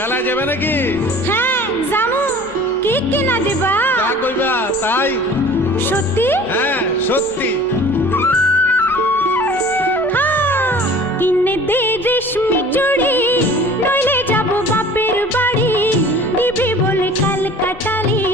মেলায় যাবে নাকি? হ্যাঁ জামু। কি কিনা দিবা? তা কইবা তাই? সত্যি? হ্যাঁ সত্যি। হ্যাঁ, কিনে দে রেশমি চুড়ি, নইলে যাব বাপের বাড়ি। দিবি বলে কাল কাটালি,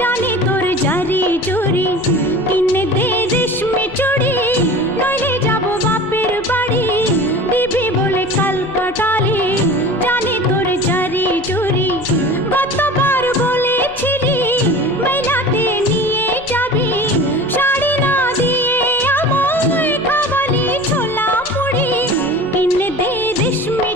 জানি তোর জারি জুরি।